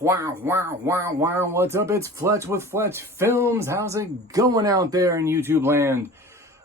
Wow, wow, wow, wow. What's up? It's Fletch with Fletch Films. How's it going out there in YouTube land?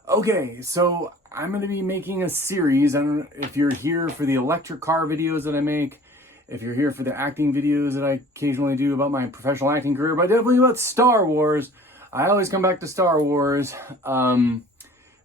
Okay, so I'm going to be making a series. I don't know if you're here for the electric car videos that I make, if you're here for the acting videos that I occasionally do about my professional acting career, but definitely about Star Wars. I always come back to Star Wars. I'm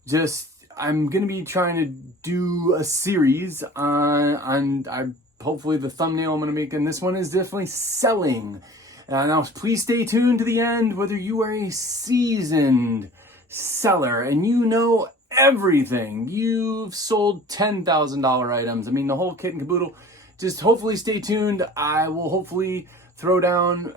going to be trying to do a series on hopefully the thumbnail I'm going to make in this one is definitely selling. Now, please stay tuned to the end, whether you are a seasoned seller and you know everything. You've sold $10,000 items. I mean, the whole kit and caboodle. Just hopefully stay tuned. I will hopefully throw down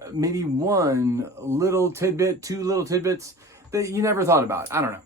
maybe one little tidbit, two little tidbits that you never thought about. I don't know.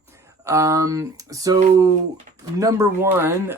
So number one,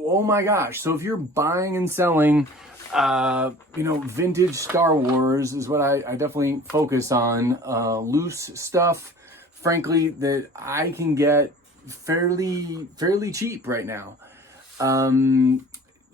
oh my gosh. So if you're buying and selling, vintage Star Wars is what I definitely focus on. Loose stuff, frankly, that I can get fairly cheap right now.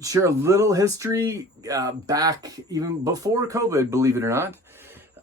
Share a little history, back even before COVID, believe it or not.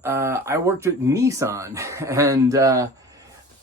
I worked at Nissan and,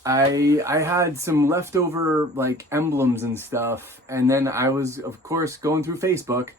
I had some leftover like emblems and stuff, and then I was of course going through Facebook.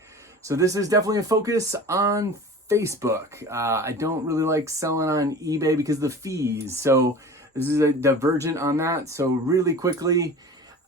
So this is definitely a focus on Facebook. I don't really like selling on eBay because of the fees. So this is a divergent on that. So really quickly,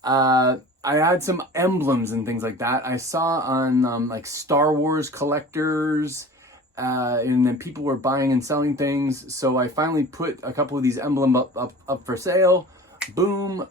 I had some emblems and things like that. I saw on like Star Wars collectors, and then people were buying and selling things. So I finally put a couple of these emblems up for sale. Boom.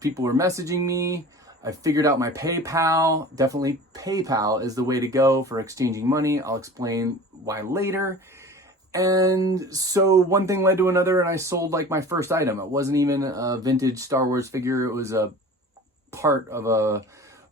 People were messaging me. I figured out my PayPal. Definitely PayPal is the way to go for exchanging money. I'll explain why later. And so one thing led to another, and I sold like my first item. It wasn't even a vintage Star Wars figure. It was a part of a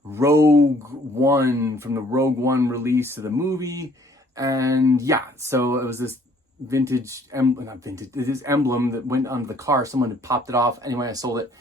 Rogue One from the Rogue One release of the movie. And yeah, so it was this this emblem that went onto the car. Someone had popped it off. Anyway, I sold it.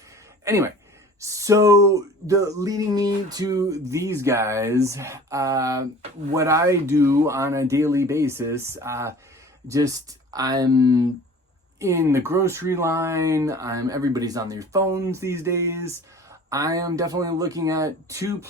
Anyway, so leading me to these guys, what I do on a daily basis, I'm in the grocery line. Everybody's on their phones these days. I am definitely looking at two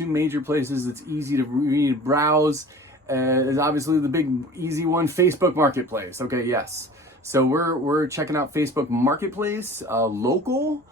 major places that's easy to browse. Is obviously the big easy one, Facebook Marketplace. Okay, yes. So we're checking out Facebook Marketplace, local,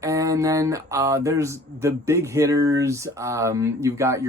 and then there's the big hitters. You've got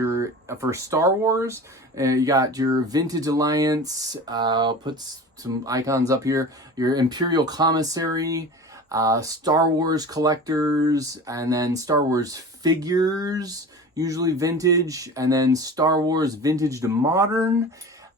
for Star Wars, you got your Vintage Alliance. I'll put some icons up here. Your Imperial Commissary, Star Wars collectors, and then Star Wars figures. Usually vintage, and then Star Wars vintage to modern.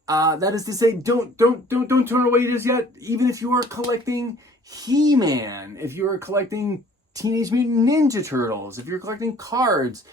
That is to say, don't turn away just yet. Even if you are collecting He-Man, if you are collecting Teenage Mutant Ninja Turtles, if you're collecting cards,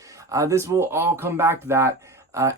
this will all come back to that.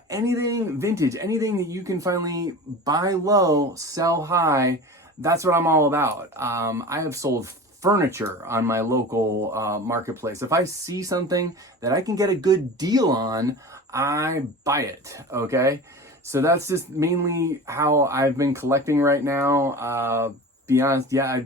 Anything vintage, anything that you can finally buy low, sell high, that's what I'm all about. I have sold furniture on my local marketplace. If I see something that I can get a good deal on, I buy it, okay? So that's just mainly how I've been collecting right now. Be honest, yeah,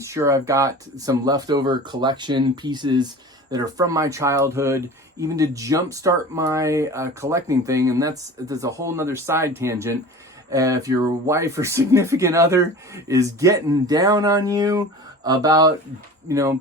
sure, I've got some leftover collection pieces that are from my childhood, even to jumpstart my collecting thing, and that's a whole nother side tangent. If your wife or significant other is getting down on you about,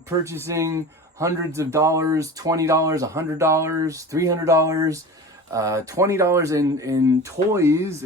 purchasing hundreds of dollars, $20, $100, $300, $20 in toys,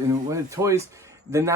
then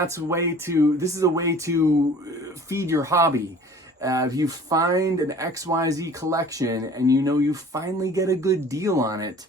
this is a way to feed your hobby. If you find an XYZ collection and you finally get a good deal on it,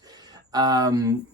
then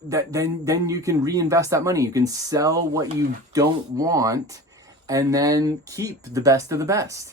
you can reinvest that money. You can sell what you don't want and then keep the best of the best.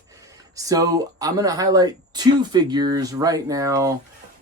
So I'm going to highlight two figures right now.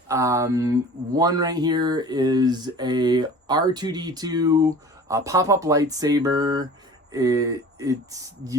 One right here is a R2-D2 pop-up lightsaber. You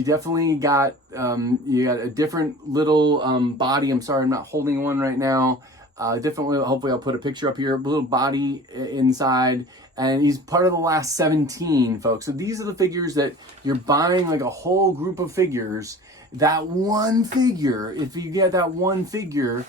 definitely got a different little body. I'm sorry, I'm not holding one right now. Hopefully I'll put a picture up here. A little body inside, and he's part of the last 17, folks. So these are the figures that you're buying, like a whole group of figures. That one figure, if you get that one figure,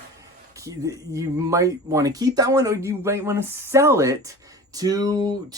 you might want to keep that one, or you might want to sell it to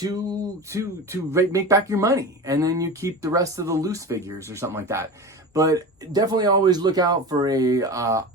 make back your money, and then you keep the rest of the loose figures or something like that. But definitely always look out for a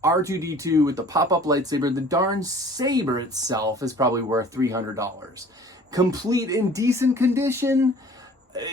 R2-D2 with the pop-up lightsaber. The darn saber itself is probably worth $300. Complete in decent condition,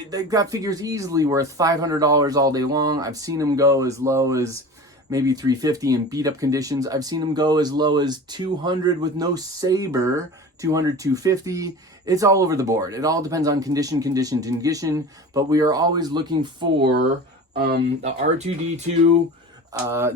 they've got figures easily worth $500 all day long. I've seen them go as low as maybe $350 in beat up conditions. I've seen them go as low as $200 with no saber, $200, $250. It's all over the board. It all depends on condition, but we are always looking for the R2-D2.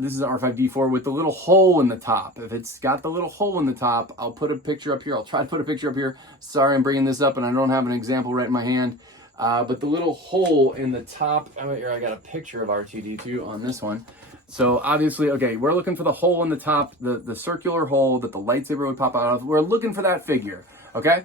This is an R5-D4 with the little hole in the top. If it's got the little hole in the top, I'll put a picture up here. I'll try to put a picture up here. Sorry, I'm bringing this up and I don't have an example right in my hand. But the little hole in the top, here I got a picture of R2-D2 on this one. So obviously, okay, we're looking for the hole in the top, the circular hole that the lightsaber would pop out of. We're looking for that figure, okay?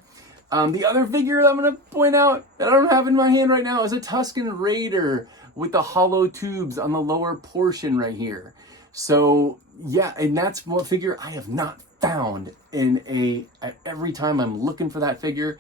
The other figure that I'm going to point out that I don't have in my hand right now is a Tusken Raider with the hollow tubes on the lower portion right here. So yeah, and that's what figure I have not found every time I'm looking for that figure.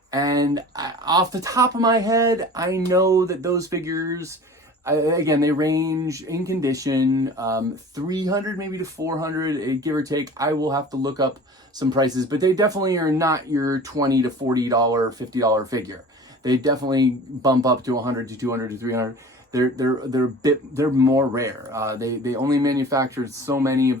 And off the top of my head, I know that those figures, again, they range in condition, 300 maybe to 400, give or take. I will have to look up some prices, but they definitely are not your $20 to $40, $50 figure. They definitely bump up to 100 to 200 to 300. They're more rare. They only manufactured so many of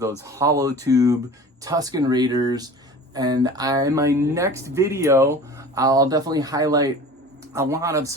those hollow tube Tusken Raiders, and in my next video, I'll definitely highlight a lot of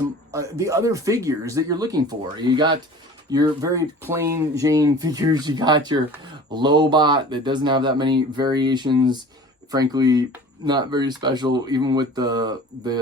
the other figures that you're looking for. You got your very plain Jane figures. You got your Lobot that doesn't have that many variations. Frankly, not very special. Even with the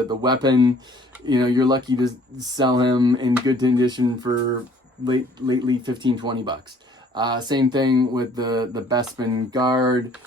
weapon, you know, you're lucky to sell him in good condition for lately $15-20. Same thing with the Bespin Guard.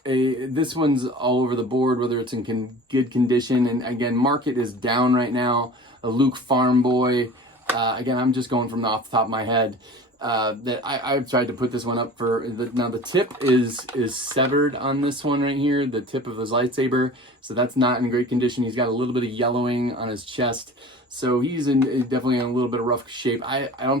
This one's all over the board, whether it's in good condition. And again, market is down right now. A Luke Farm Boy. Again, I'm just going from off the top of my head. That I've tried to put this one up for. Now the tip is severed on this one right here. The tip of his lightsaber. So that's not in great condition. He's got a little bit of yellowing on his chest. So he's definitely in a little bit of rough shape. I don't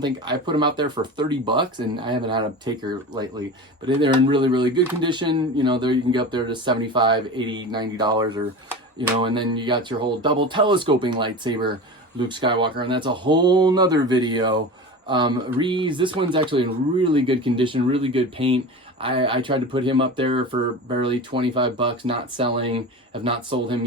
think I put him out there for $30, and I haven't had a taker lately. But they're in really, really good condition. You know, there you can get up there to $75, $80, $90, or and then you got your whole double telescoping lightsaber, Luke Skywalker, and that's a whole nother video. Reese, this one's actually in really good condition, really good paint. I tried to put him up there for barely $25, not selling. Have not sold him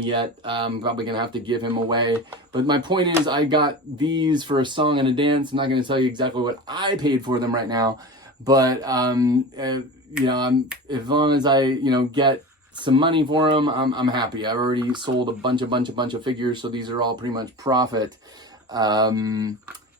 yet. I'm probably gonna have to give him away. But my point is, I got these for a song and a dance. I'm not gonna tell you exactly what I paid for them right now, but as long as I get some money for them, I'm happy. I've already sold a bunch of figures, so these are all pretty much profit.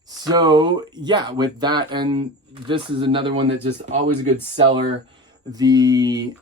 So yeah, with that, and this is another one that's just always a good seller. The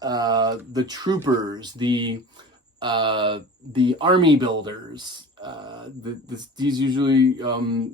troopers, the army builders, these usually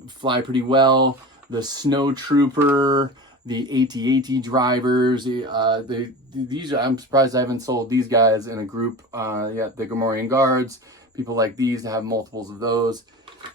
fly pretty well. The snow trooper, the AT-AT drivers, these I'm surprised I haven't sold these guys in a group. The Gamorrean guards, people like these have multiples of those.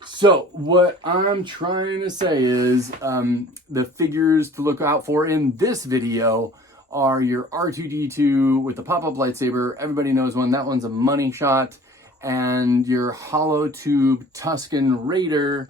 So what I'm trying to say is the figures to look out for in this video are your R2-D2 with the pop-up lightsaber. Everybody knows one. That one's a money shot. And your hollow tube Tusken Raider.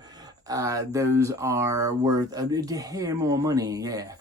Those are worth a hair more money. Yeah.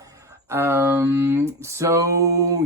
So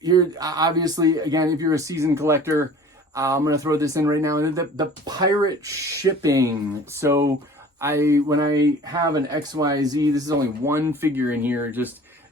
you're obviously, again, if you're a seasoned collector, I'm going to throw this in right now. The pirate shipping. So when I have an XYZ, this is only one figure in here,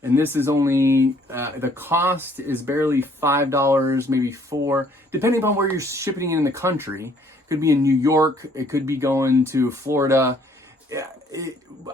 and this is only, the cost is barely $5, maybe $4, depending upon where you're shipping it in the country. It could be in New York. It could be going to Florida.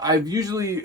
I've usually,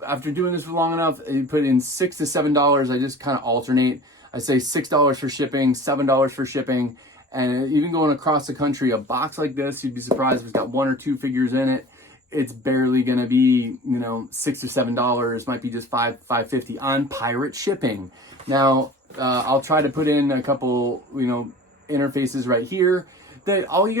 after doing this for long enough, I put in $6 to $7. I just kind of alternate. I say $6 for shipping, $7 for shipping. And even going across the country, a box like this, you'd be surprised if it's got 1 or 2 figures in it. It's barely gonna be, you know, $6 or $7. Might be just $5.50 on pirate shipping. Now, I'll try to put in a couple, you know, interfaces right here. That all you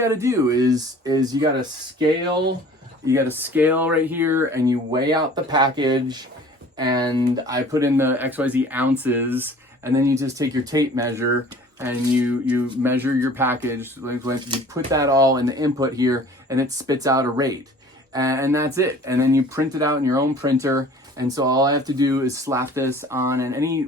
got to do is you got to scale. You got to scale right here, and you weigh out the package. And I put in the XYZ ounces, and then you just take your tape measure and you measure your package. You put that all in the input here, and it spits out a rate. And that's it. And then you print it out in your own printer. And so all I have to do is slap this on any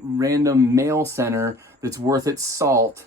random mail center that's worth its salt.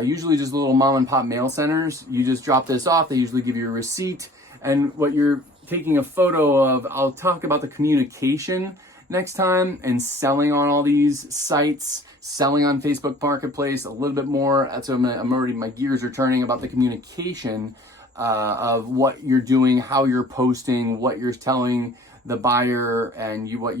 Usually just little mom and pop mail centers. You just drop this off. They usually give you a receipt. And what you're taking a photo of, I'll talk about the communication next time, and selling on all these sites, selling on Facebook Marketplace a little bit more. That's what I'm already, my gears are turning about the communication of what you're doing, how you're posting, what you're telling the buyer, and what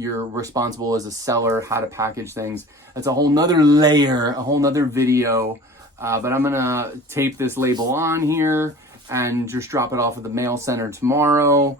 you're responsible as a seller, how to package things. That's a whole nother layer, a whole nother video. But I'm gonna tape this label on here and just drop it off at the mail center tomorrow.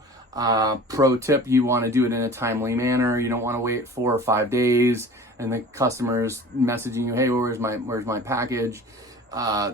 Pro tip, you want to do it in a timely manner. You don't want to wait 4 or 5 days and the customer's messaging you, hey, where's my package?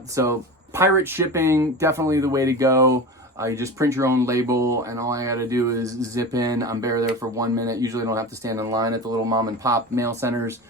So pirate shipping, definitely the way to go. You just print your own label, and all I gotta do is zip in. I'm there for 1 minute. Usually I don't have to stand in line at the little mom and pop mail centers,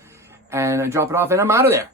and I drop it off and I'm out of there.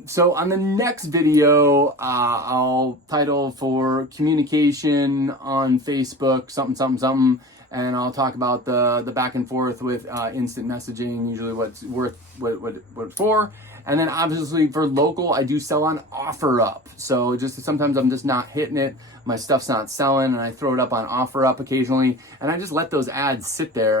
So on the next video, I'll title for communication on Facebook, something, and I'll talk about the back and forth with instant messaging, usually what it's for. And then obviously for local, I do sell on OfferUp. So just sometimes I'm just not hitting it. My stuff's not selling, and I throw it up on OfferUp occasionally, and I just let those ads sit there,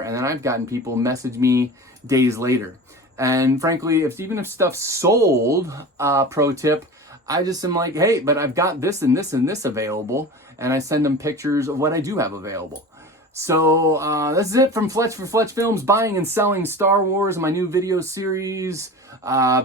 and then I've gotten people message me days later. And frankly, even if stuff's sold, pro tip, I just am like, hey, but I've got this and this and this available, and I send them pictures of what I do have available. So this is it from Fletch for Fletch Films, buying and selling Star Wars, my new video series.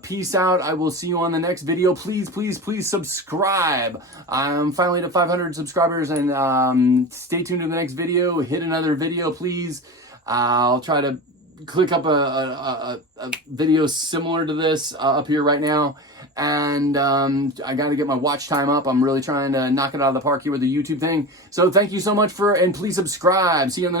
Peace out. I will see you on the next video. Please subscribe. I'm finally to 500 subscribers, and stay tuned to the next video. Hit another video, please. I'll try to click up a video similar to this up here right now, and I got to get my watch time up. I'm really trying to knock it out of the park here with the YouTube thing. So thank you so much and please subscribe. See you in the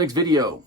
next video.